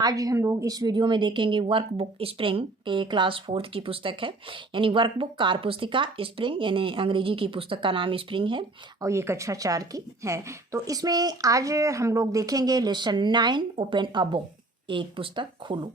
आज हम लोग इस वीडियो में देखेंगे वर्क बुक स्प्रिंग के क्लास 4th की पुस्तक है, यानी वर्क बुक कार्य पुस्तिका स्प्रिंग, यानी अंग्रेजी की पुस्तक का नाम स्प्रिंग है और ये कक्षा 4 की है। तो इसमें आज हम लोग देखेंगे लेसन 9 ओपन अ बुक, एक पुस्तक खोलो।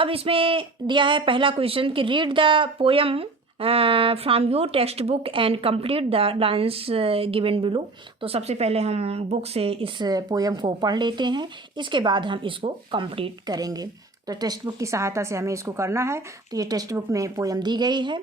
अब इसमें दिया है पहला क्वेश्चन कि read the poem from your text book and complete the lines given below. तो सबसे पहले हम बुक से इस पोयम को पढ़ लेते हैं, इसके बाद हम इसको कंप्लीट करेंगे। तो टेक्स्ट बुक की सहायता से हमें इसको करना है। तो ये टेक्स्ट बुक में पोयम दी गई है।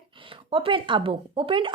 Open a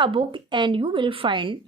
book and you will find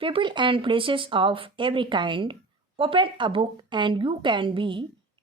people and places of every kind. Open a book and you can be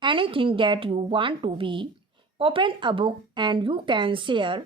anything that you want to be. Open a book and you can share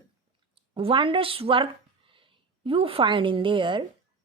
wondrous work you find in there.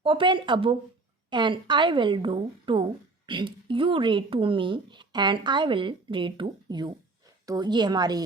Open a book and I will do too. You read to me and I will read to you. तो ये हमारी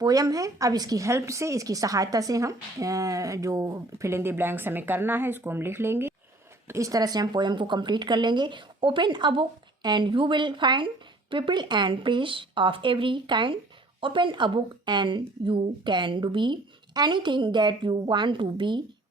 poem है। अब इसकी help से, इसकी सहायता से हम जो फिल इन द ब्लैंक्स हमें करना है इसको हम लिख लेंगे। तो इस तरह से हम पोयम को कंप्लीट कर लेंगे। Open a book and you will find people and place of every kind. Open a book and you can be anything that you want to be.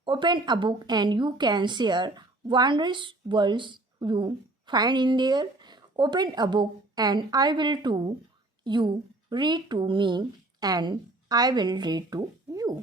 Open a book and you can share wondrous worlds you find in there. Open a book and I will too. You read to me and I will read to you.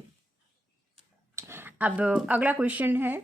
अब अगला question है,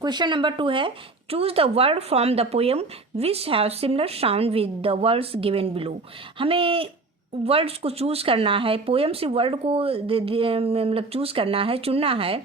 question number 2 है, choose the word from the poem which have similar sound with the words given below. हमें words को choose करना है, poem से word को मतलब चूज़ करना है, चुनना है।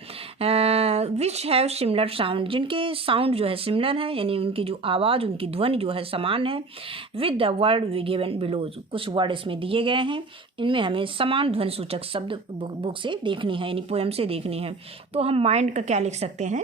विच हैव सिमिलर साउंड, जिनके साउंड जो है सिमिलर है, यानी उनकी जो आवाज़, उनकी ध्वनि जो है समान है। With the word given below, कुछ वर्ड इसमें दिए गए हैं, इनमें हमें समान ध्वनि सूचक शब्द बुक से देखनी है, यानी पोएम से देखनी है। तो हम माइंड का क्या लिख सकते हैं,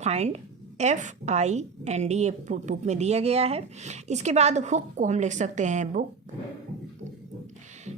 फाइंड, FIND, ये बुक में दिया गया है। इसके बाद हुक को हम लिख सकते हैं बुक।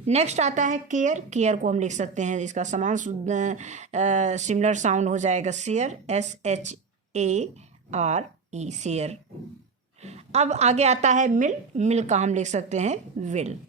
नेक्स्ट आता है केयर को हम लिख सकते हैं, इसका समान सिमिलर साउंड हो जाएगा शेयर, SHARE, शेयर। अब आगे आता है मिल का हम लिख सकते हैं विल।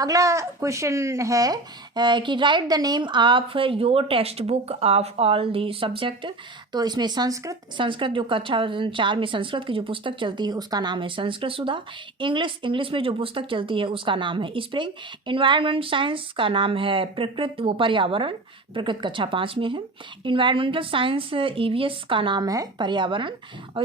अगला क्वेश्चन है कि write the name of your text book of all the subject. तो इसमें संस्कृत जो कक्षा 4 में संस्कृत की जो पुस्तक चलती है उसका नाम है संस्कृत सुधा। इंग्लिश में जो पुस्तक चलती है उसका नाम है स्प्रिंग। इन्वायरमेंट साइंस का नाम है पर्यावरण, प्रकृति कक्षा 5 में है। इन्वायरमेंटल साइंस EVS का नाम है पर्यावरण। और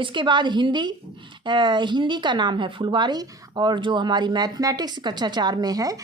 इसके बाद हिंदी का नाम है फुलवारी। और जो हमारी मैथमेटिक्स कक्षा 4 में है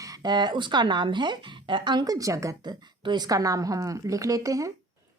उसका नाम है अंक जगत। तो इसका नाम हम लिख लेते हैं।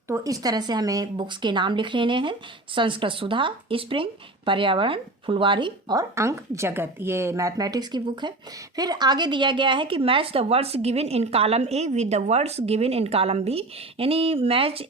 तो इस तरह से हमें बुक्स के नाम लिख लेने हैं, संस्कृत सुधा, स्प्रिंग, पर्यावरण, फुलवारी और अंक जगत। ये मैथमेटिक्स की बुक है। फिर आगे दिया गया है कि match the words given in column A with the words given in column B, यानी मैच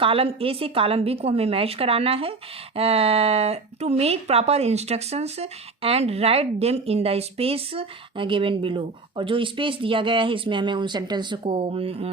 कॉलम A से कॉलम B को हमें मैच कराना है। To make proper instructions and write them in the space given below. और जो space दिया गया है इसमें हमें उन सेंटेंस को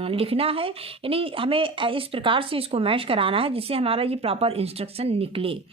लिखना है, यानी हमें इस प्रकार से इसको मैच कराना है जिससे हमारा ये प्रॉपर इंस्ट्रक्शन निकले।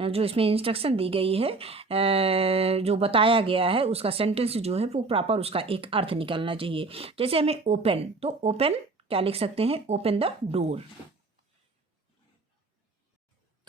जो इसमें इंस्ट्रक्शन दी गई है, जो बताया गया है उसका सेंटेंस जो है वो प्रॉपर उसका एक अर्थ निकलना चाहिए। जैसे हमें ओपन, तो ओपन क्या लिख सकते हैं, ओपन द डोर।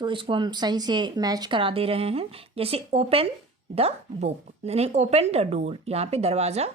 तो इसको हम सही से मैच करा दे रहे हैं। जैसे ओपन द बुक, नहीं ओपन द डोर, यहाँ पे दरवाज़ा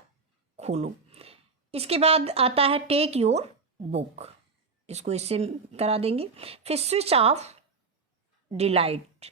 खोलो। इसके बाद आता है टेक योर बुक, इसको इससे करा देंगे। फिर स्विच ऑफ डिलाइट,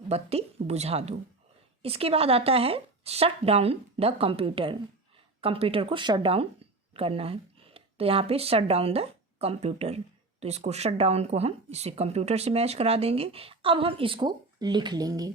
बत्ती बुझा दो। इसके बाद आता है शट डाउन द कंप्यूटर को शट डाउन करना है। तो यहाँ पे शट डाउन द कंप्यूटर, तो इसको शट डाउन को हम इसे कंप्यूटर से मैच करा देंगे। अब हम इसको लिख लेंगे।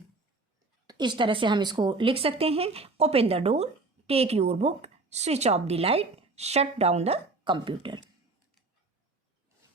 तो इस तरह से हम इसको लिख सकते हैं, open the door, take your book, switch off the light, shut down the computer.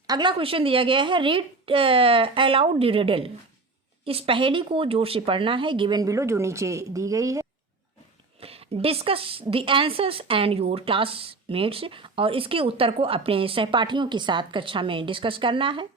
अगला क्वेश्चन दिया गया है, रीड अलाउड द रिडल। इस पहेली को जोर से पढ़ना है, गिवन बिलो जो नीचे दी गई है। Discuss the answers and your classmates, और इसके उत्तर को अपने सहपाठियों के साथ कक्षा में डिस्कस करना है।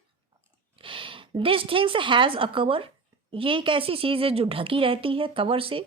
This things has a cover, ये एक ऐसी चीज़ है जो ढकी रहती है कवर से,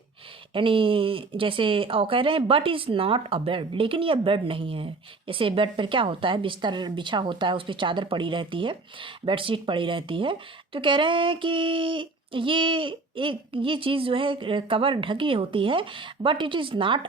यानी जैसे और कह रहे हैं but is not a bed, लेकिन यह बेड नहीं है। जैसे बेड पर क्या होता है, बिस्तर बिछा होता है, उस पर चादर पड़ी रहती है, बेडशीट पड़ी रहती है। तो कह रहे हैं कि ये चीज़ जो है कवर ढकी होती है, but it is not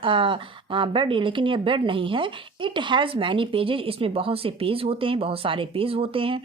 bed, लेकिन यह बेड नहीं है। इट हैज़ मैनी पेजेस, इसमें बहुत से पेज होते हैं, बहुत सारे पेज होते हैं।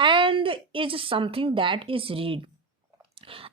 And is something that is read,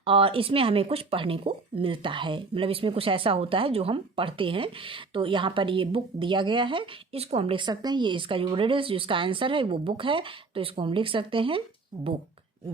और इसमें हमें कुछ पढ़ने को मिलता है, मतलब इसमें कुछ ऐसा होता है जो हम पढ़ते हैं। तो यहाँ पर ये बुक दिया गया है, इसको हम लिख सकते हैं, ये इसका जो वर्ड है, जो इसका आंसर है वो बुक है, तो इसको हम लिख सकते हैं बुक,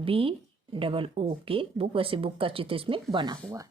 BOOK बुक। वैसे बुक का चित्र इसमें बना हुआ।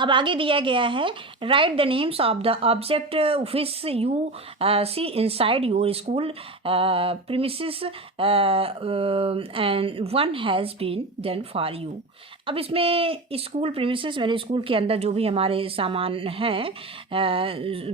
अब आगे दिया गया है, write the names of the object which you see inside your school premises and one has been done for you. अब इसमें स्कूल प्रीमिसेस मेरे स्कूल के अंदर जो भी हमारे सामान हैं,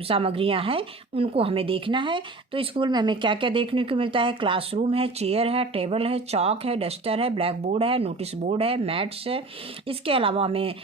सामग्रियां हैं, उनको हमें देखना है। तो स्कूल में हमें क्या क्या देखने को मिलता है, क्लासरूम है, चेयर है, टेबल है, चॉक है, डस्टर है, ब्लैक बोर्ड है, नोटिस बोर्ड है, मैट्स है। इसके अलावा हमें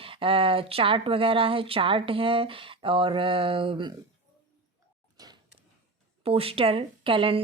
चार्ट वगैरह है, चार्ट है, और पोस्टर,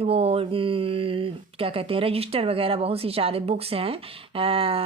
वो क्या कहते हैं, रजिस्टर वगैरह, बहुत सी सारे बुक्स हैं,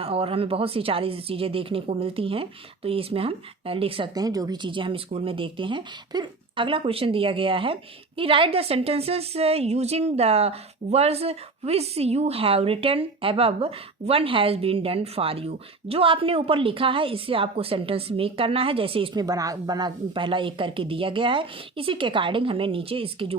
और हमें बहुत सी सारी चीज़ें देखने को मिलती हैं। तो इसमें हम लिख सकते हैं जो भी चीज़ें हम स्कूल में देखते हैं। फिर अगला क्वेश्चन दिया गया है कि write the sentences using the words which you have written above, one has been done for you. जो आपने ऊपर लिखा है इससे आपको सेंटेंस मेक करना है, जैसे इसमें बना पहला एक करके दिया गया है। इसी के अकॉर्डिंग हमें नीचे इसके जो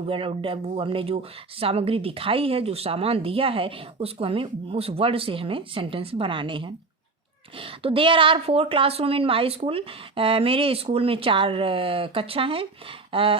वो हमने जो सामग्री दिखाई है, जो सामान दिया है, उसको हमें उस वर्ड से हमें सेंटेंस बनाने हैं। तो there are 4 classroom in my school, मेरे स्कूल में 4 कक्षा हैं,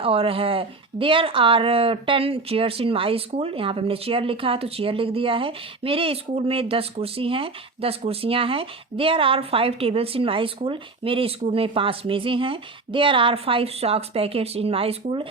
और है there are 10 chairs in my school, यहाँ पे हमने चेयर लिखा है तो चेयर लिख दिया है। मेरे स्कूल में 10 कुर्सी हैं, 10 कुर्सियाँ हैं। There are 5 tables in my school, मेरे स्कूल में 5 मेज़ें हैं। There are 5 socks packets in my school,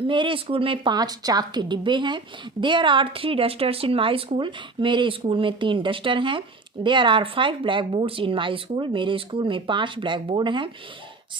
मेरे स्कूल में 5 चाक के डिब्बे हैं। There are 3 dusters in my school, मेरे स्कूल में 3 डस्टर हैं। There are 5 blackboards in my school, मेरे स्कूल में 5 ब्लैक बोर्ड हैं।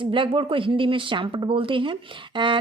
ब्लैक बोर्ड को हिंदी में श्यामपट बोलते हैं।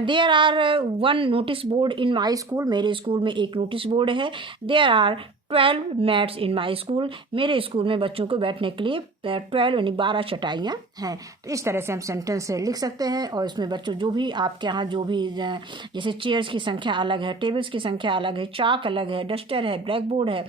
There are 1 notice board in my school, मेरे स्कूल में 1 नोटिस बोर्ड है। There are 12 mats in my school, मेरे स्कूल में बच्चों को बैठने के लिए 12 यानी 12 चटाइयाँ हैं। तो इस तरह से हम सेंटेंस लिख सकते हैं, और इसमें बच्चों जो भी आपके यहाँ जो भी जैसे चेयर्स की संख्या अलग है, टेबल्स की संख्या अलग है, चाक अलग है, डस्टर है, ब्लैक बोर्ड है,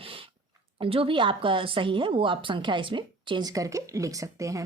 जो भी आपका सही है वो आप संख्या इसमें चेंज करके लिख सकते हैं।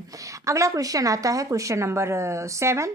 अगला क्वेश्चन आता है question number 7,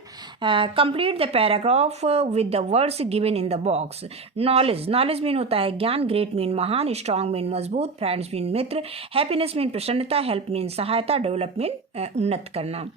complete the paragraph with the words given in the box. Knowledge mean होता है ज्ञान, ग्रेट मीन महान, स्ट्रांग मीन मजबूत, फ्रेंड्स मीन मित्र, हैप्पीनेस मीन प्रसन्नता, हेल्प मीन सहायता, डेवलप मीन उन्नत करना,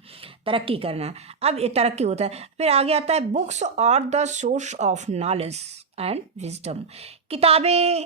तरक्की करना। अब ये तरक्की होता है। फिर आगे आता है books are the source of knowledge and wisdom, किताबें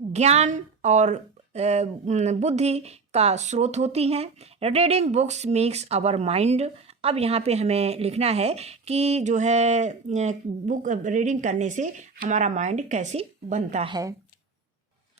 ज्ञान और बुद्धि का स्रोत होती हैं। Reading books makes our mind, अब यहाँ पे हमें लिखना है कि जो है बुक रीडिंग करने से हमारा माइंड कैसे बनता है।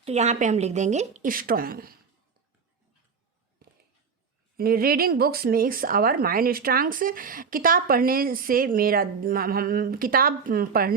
तो यहाँ पे हम लिख देंगे strong. Reading books makes our mind strongs, किताब पढ़ने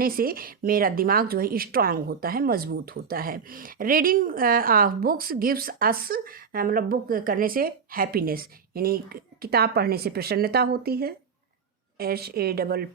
से मेरा दिमाग जो है स्ट्रांग होता है, मजबूत होता है। रीडिंग बुक्स गिव्स अस, मतलब बुक करने से हैप्पीनेस, यानी किताब पढ़ने से प्रसन्नता होती है, HAPPINESS,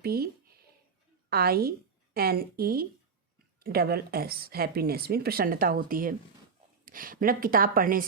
हैप्पीनेस मीन प्रसन्नता होती है, मतलब किताब पढ़ने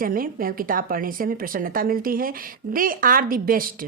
से हमें प्रसन्नता मिलती है। दे आर द बेस्ट,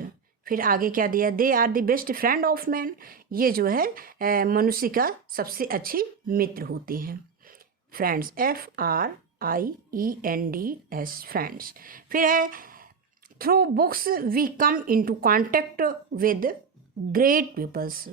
फिर आगे क्या दिया, they are the best friend of man, ये जो है मनुष्य का सबसे अच्छे मित्र होते हैं। Friends, FRIENDS, friends. फिर है through books we come into contact with great peoples,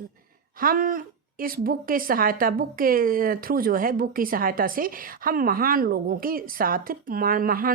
हम इस बुक के थ्रू जो है बुक की सहायता से हम महान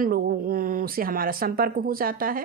लोगों से हमारा संपर्क हो जाता है।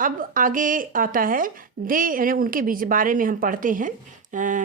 अब आगे आता है दे, यानी उनके बीच बारे में हम पढ़ते हैं,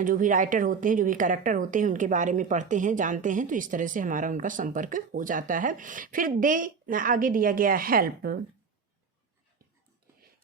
जो भी राइटर होते हैं, जो भी कैरेक्टर होते हैं, उनके बारे में पढ़ते हैं, जानते हैं, तो इस तरह से हमारा उनका संपर्क हो जाता है। फिर दे आगे दिया गया हेल्प,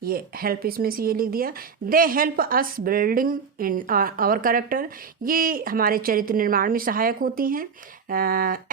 ये हेल्प इसमें से ये लिख दिया, they help us building in our character, ये हमारे चरित्र निर्माण में सहायक होती हैं।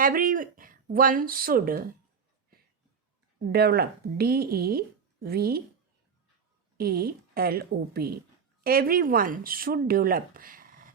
Everyone should develop, DEVELOP, everyone should develop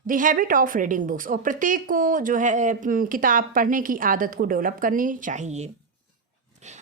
the habit of reading books, और प्रत्येक को जो है किताब पढ़ने की आदत को डेवलप करनी चाहिए,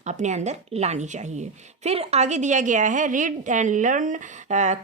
अपने अंदर लानी चाहिए। फिर आगे दिया गया है read and learn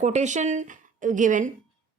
quotation given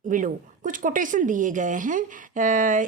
below, कुछ कोटेशन दिए गए हैं।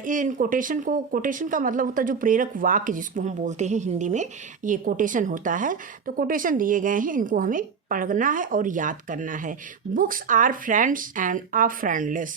इन कोटेशन का मतलब होता है जो प्रेरक वाक्य जिसको हम बोलते हैं हिंदी में, ये कोटेशन होता है। तो कोटेशन दिए गए हैं, इनको हमें पढ़ना है और याद करना है। Books are friends and are friendless,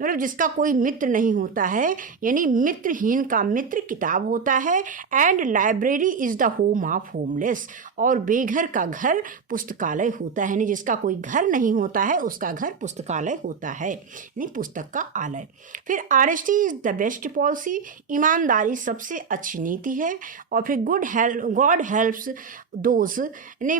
मतलब जिसका कोई मित्र नहीं होता है, यानी मित्रहीन का मित्र किताब होता है। And library is the home of homeless, और बेघर का घर पुस्तकालय होता है, यानी जिसका कोई घर नहीं होता है उसका घर पुस्तकालय होता है, यानी पुस्तक का आलय। फिर honesty is the best policy, ईमानदारी सबसे अच्छी नीति है। और फिर गॉड हेल्प्स दोज, यानी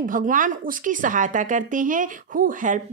भगवान उसकी सहायता करते हैं, हु हेल्प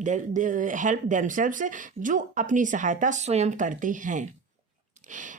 देमसेल्व्स, जो अपनी सहायता स्वयं करते हैं,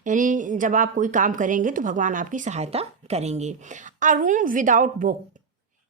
यानी जब आप कोई काम करेंगे तो भगवान आपकी सहायता करेंगे। अ रूम विदाउट बुक,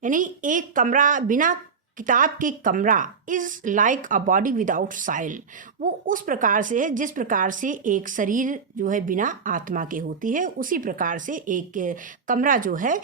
यानी एक कमरा बिना किताब के कमरा, is like a body without soul, वो उस प्रकार से है जिस प्रकार से एक शरीर जो है बिना आत्मा के होती है, उसी प्रकार से एक कमरा जो है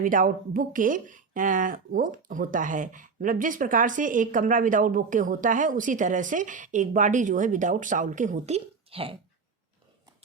विदाउट बुक के वो होता है। मतलब जिस प्रकार से एक कमरा विदाउट बुक के होता है, उसी तरह से एक बॉडी जो है विदाउट साउल के होती है।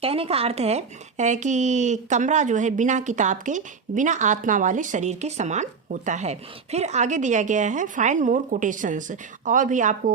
कहने का अर्थ है कि कमरा जो है बिना किताब के, बिना आत्मा वाले शरीर के समान होता है। फिर आगे दिया गया है फाइंड मोर कोटेशंस, और भी आपको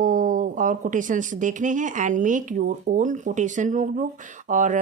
और कोटेशंस देखने हैं। And make your own quotation notebook, और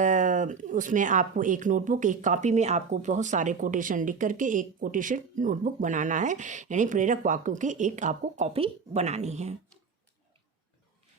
उसमें आपको एक नोटबुक, एक कॉपी में आपको बहुत सारे कोटेशन लिख करके एक कोटेशन नोटबुक बनाना है, यानी प्रेरक वाक्यों की एक आपको कॉपी बनानी है।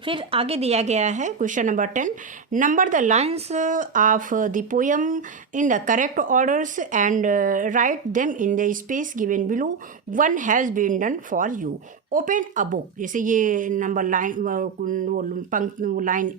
फिर आगे दिया गया है question number 10, number the lines of the poem in the correct orders and write them in the space given below, one has been done for you, open a book, जैसे ये नंबर लाइन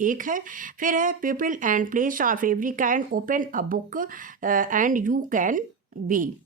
1 है। फिर है people and place of every kind, open a book and you can be,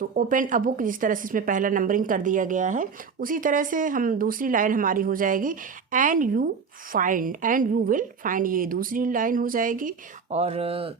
तो open a book जिस तरह से इसमें पहला नंबरिंग कर दिया गया है, उसी तरह से हम दूसरी लाइन हमारी हो जाएगी and you find, and you will find, ये दूसरी लाइन हो जाएगी। और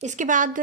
इसके बाद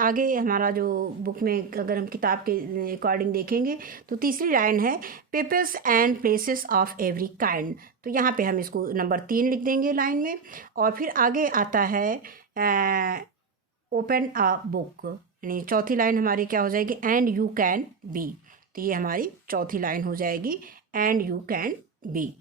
आगे हमारा जो बुक में अगर हम किताब के अकॉर्डिंग देखेंगे तो तीसरी लाइन है peoples and places of every kind, तो यहाँ पे हम इसको नंबर 3 लिख देंगे लाइन में। और फिर आगे आता है ओपन अ बुक, यानी चौथी लाइन हमारी क्या हो जाएगी, एंड यू कैन बी, तो ये हमारी चौथी लाइन हो जाएगी, एंड यू कैन बी।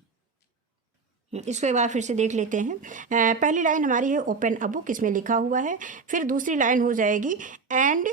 इसको एक बार फिर से देख लेते हैं। पहली लाइन हमारी है ओपन अ बुक, इसमें लिखा हुआ है। फिर दूसरी लाइन हो जाएगी and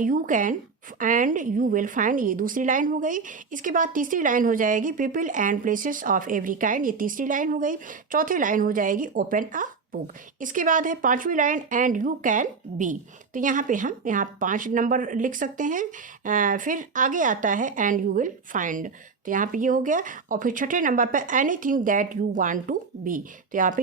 you can and you will find, ये दूसरी लाइन हो गई। इसके बाद तीसरी लाइन हो जाएगी people and places of every kind, ये तीसरी लाइन हो गई। चौथी लाइन हो जाएगी ओपन अ बुक। इसके बाद है पांचवी line and you can be, तो यहाँ पे हम 5 नंबर लिख सकते हैं। फिर आगे आता है एंड यू विल फाइंड, तो यहाँ पे ये हो गया। और फिर छठे नंबर पर anything that you want to be, तो यहाँ पे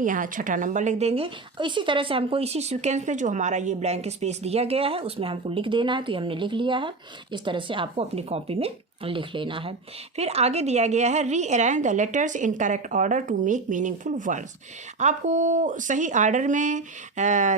यहाँ छठा नंबर लिख देंगे। और इसी तरह से हमको इसी सीक्वेंस में जो हमारा ये ब्लैंक स्पेस दिया गया है उसमें हमको लिख देना है, तो ये हमने लिख लिया है। इस तरह से आपको अपनी कॉपी में लिख लेना है। फिर आगे दिया गया है rearrange the letters in correct order to make meaningful words, आपको सही आर्डर में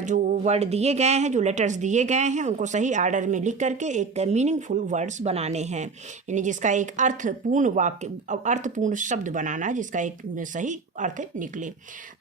जो वर्ड दिए गए हैं, जो लेटर्स दिए गए हैं, उनको सही आर्डर में लिख करके एक मीनिंगफुल वर्ड्स बनाने हैं, यानी जिसका एक अर्थपूर्ण वाक्य, अर्थपूर्ण शब्द बनाना है, जिसका एक सही अर्थ निकले।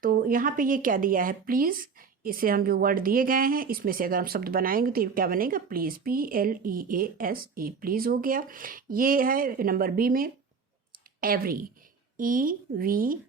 तो यहाँ पे ये क्या दिया है, प्लीज़, इससे हम जो वर्ड दिए गए हैं इसमें से अगर हम शब्द बनाएंगे तो ये क्या बनेगा, प्लीज़, PLEASE, प्लीज़ हो गया। ये है नंबर बी में एवरी, EVERY,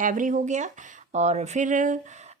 एवरी हो गया। और फिर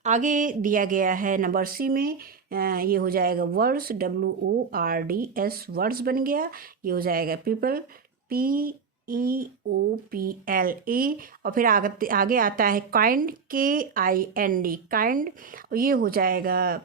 आगे दिया गया है नंबर सी में ये हो जाएगा वर्ड्स, WORDS, वर्ड्स बन गया। ये हो जाएगा पीपल, PEOPLE, और फिर आगे आता है काइंड, KIND, काइंड, ये हो जाएगा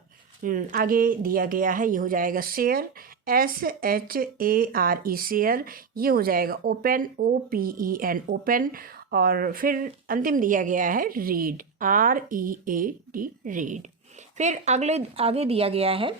आगे दिया गया है, ये हो जाएगा शेयर, SHARE, शेयर, ये हो जाएगा ओपन, OPEN, ओपन, और फिर अंतिम दिया गया है रीड, READ, रीड। फिर आगे दिया गया है,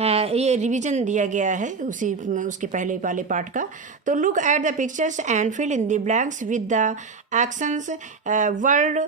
ये रिवीजन दिया गया है उसके पहले वाले पार्ट का। तो look at the pictures and fill in the blanks with the actions word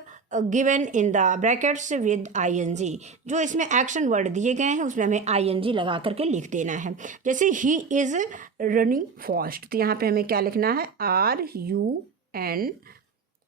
given in the brackets with ING। जो इसमें एक्शन वर्ड दिए गए हैं उसमें हमें ING लगा करके लिख देना है। जैसे ही इज़ रनिंग फास्ट, तो यहाँ पे हमें क्या लिखना है, RUN,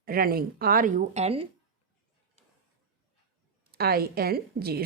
रनिंग, RUNING,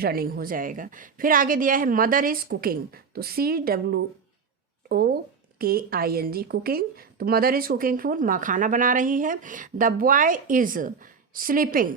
रनिंग हो जाएगा। फिर आगे दिया है मदर इज़ कुकिंग, तो CWOKING, कुकिंग, तो मदर इज़ कुकिंग फूड, माँ खाना बना रही है। The boy is sleeping,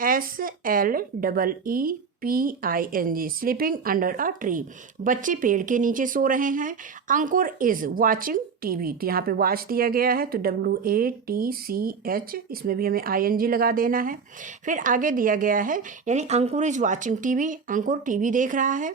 SLEEPING, sleeping under a tree, बच्चे पेड़ के नीचे सो रहे हैं। अंकुर इज़ वॉचिंग TV, तो यहाँ पे वॉच दिया गया है, तो WATCH, इसमें भी हमें ING लगा देना है। फिर आगे दिया गया है, यानी Ankur is watching TV, Ankur TV देख रहा है।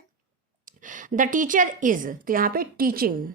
द टीचर इज़, तो यहाँ पे teaching,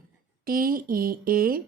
TEACHING,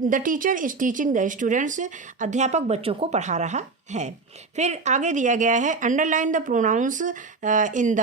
the teacher is teaching the students, अध्यापक बच्चों को पढ़ा रहा है। फिर आगे दिया गया है underline the pronounce in the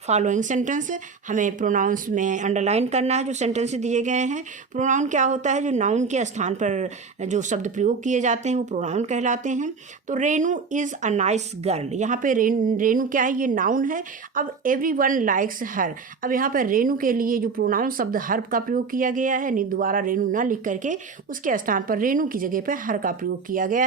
following sentence, हमें प्रोनाउंस में अंडरलाइन करना है जो सेंटेंस दिए गए हैं। प्रोनाउन क्या होता है, जो नाउन के स्थान पर जो शब्द प्रयोग किए जाते हैं वो प्रोनाउन कहलाते हैं। तो Renu is a nice girl, यहाँ पे रेनू क्या है, ये नाउन है। अब एवरीवन लाइक्स हर, अब यहाँ पर रेनू के लिए जो प्रोनाउन शब्द हर का प्रयोग किया गया है, दोबारा रेनू ना लिख करके उसके स्थान पर रेनू की जगह पर हर का प्रयोग किया गया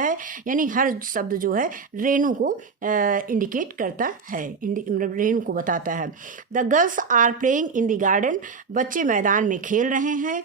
है, यानी हर शब्द जो है रेनू को इंडिकेट करता है, मतलब रेनू को बताता है। The girls are playing in the garden, बच्चे मैदान में खेल रहे हैं।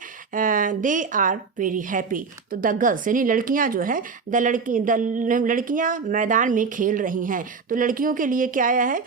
दे आर वेरी हैप्पी, तो द गर्ल्स यानी लड़कियां जो है, लड़कियां मैदान में खेल रही हैं, तो लड़कियों के लिए क्या आया है,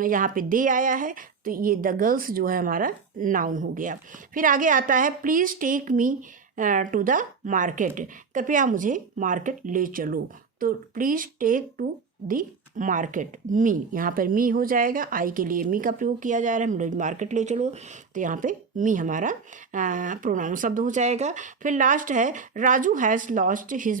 यहाँ पे दे आया है, तो ये द गर्ल्स जो है हमारा नाउन हो गया। फिर आगे आता है please take me to the market, कृपया मुझे मार्केट ले चलो, तो please take to the market, me, यहाँ पर मी हो जाएगा, आई के लिए मी का प्रयोग किया जा रहा है, मुझे मार्केट ले चलो, तो यहाँ पे मी हमारा प्रोनाउन शब्द हो जाएगा। फिर लास्ट है Raju has lost his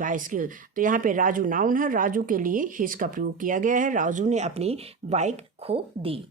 bicycle, तो यहाँ पे राजू नाउन है, राजू के लिए हिज का प्रयोग किया गया है, राजू ने अपनी बाइक खो दी।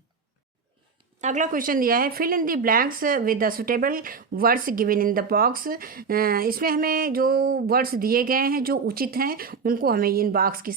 अगला क्वेश्चन दिया है fill in the blanks with the suitable words given in the box, इसमें हमें जो वर्ड्स दिए गए हैं जो उचित हैं उनको हमें इन बॉक्स की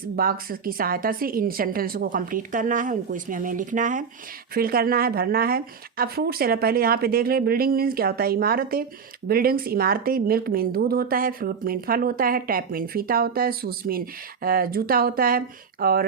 सहायता से इन सेंटेंस को कंप्लीट करना है, उनको इसमें हमें लिखना है, फिल करना है, भरना है। अब फ्रूट सेलर पहले यहाँ पे देख लें, बिल्डिंग मीन्स क्या होता है, इमारतें, बिल्डिंग्स इमारतें, मिल्क मीन दूध होता है, फ्रूट मीन फल होता है, टैप मीन फीता होता है, शूज मीन जूता होता है, और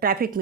ट्रैफिक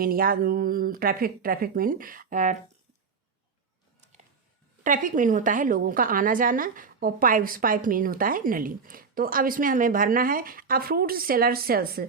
मीन होता है लोगों का आना जाना, और पाइप मीन होता है नली। तो अब इसमें हमें भरना है। अब फ्रूट्स सेलर सेल्स,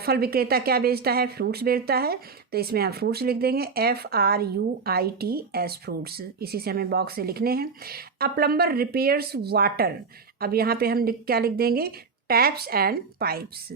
फल विक्रेता क्या बेचता है, फ्रूट्स बेचता है, तो इसमें हम फ्रूट्स लिख देंगे, FRUITS, फ्रूट्स, इसी से हमें बॉक्स से लिखने हैं। अब प्लम्बर रिपेयर्स वाटर, अब यहाँ पे हम क्या लिख देंगे, टैप्स एंड पाइप्स,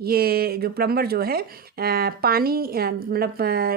ये जो प्लम्बर जो है पानी मतलब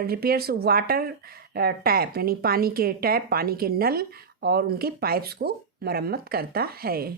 रिपेयर्स वाटर टैप, यानी पानी के टैप, पानी के नल और उनके पाइप्स को मरम्मत करता है,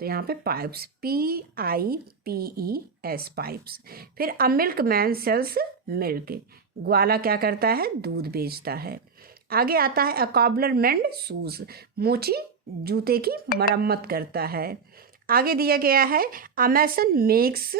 तो यहाँ पे पाइप्स, PIPES, पाइप्स। फिर a milkman sells milk, ग्वाला क्या करता है, दूध बेचता है। आगे आता है अ कॉबलर मेंड शूज, मोची जूते की मरम्मत करता है। आगे दिया गया है अ मैसन मेक्स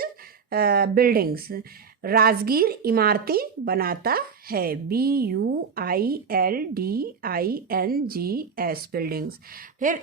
बिल्डिंग्स, राजगीर इमारतें बनाता है, BUILDINGS, बिल्डिंग्स। फिर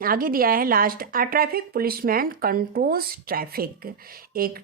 आगे दिया है last a traffic policeman controls traffic, एक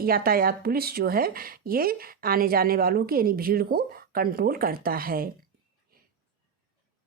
यातायात पुलिस जो है ये आने जाने वालों की यानी भीड़ को कंट्रोल करता है,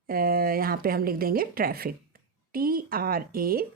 यहाँ पे हम लिख देंगे ट्रैफिक, TRAFFIC,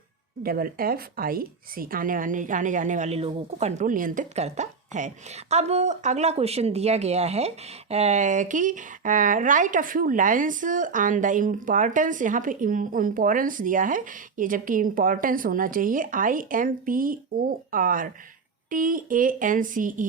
आने जाने वाले लोगों को कंट्रोल नियंत्रित करता है। अब अगला क्वेश्चन दिया गया है कि right a few lines on the importance, यहाँ पे इम्पोर्टेंस दिया है ये, जबकि इम्पॉर्टेंस होना चाहिए IMPORTANCE,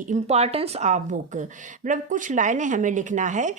इम्पॉर्टेंस ऑफ बुक। मतलब कुछ लाइनें हमें लिखना है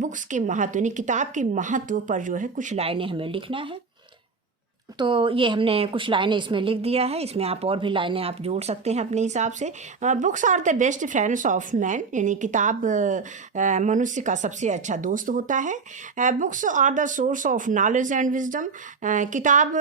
बुक्स के महत्व, यानी किताब के महत्व पर जो है कुछ लाइनें हमें लिखना है। तो ये हमने कुछ लाइनें इसमें लिख दिया है, इसमें आप और भी लाइनें आप जोड़ सकते हैं अपने हिसाब से। Books are the best friends of man, यानी किताब मनुष्य का सबसे अच्छा दोस्त होता है। Books are the source of knowledge and wisdom, किताब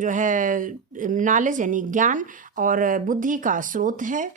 जो है नॉलेज यानी ज्ञान और बुद्धि का स्रोत है।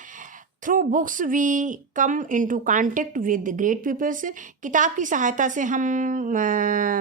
Through books we come into contact with great peoples, किताब की सहायता से हम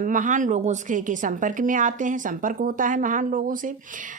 महान लोगों के संपर्क में आते हैं, संपर्क होता है महान लोगों से।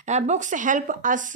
Books help us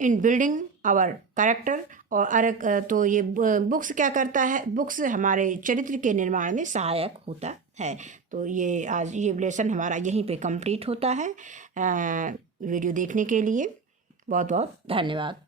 in building our character, और तो ये बुक्स क्या करता है, बुक्स हमारे चरित्र के निर्माण में सहायक होता है। तो ये आज ये लेसन हमारा यहीं पे कंप्लीट होता है। वीडियो देखने के लिए बहुत बहुत धन्यवाद।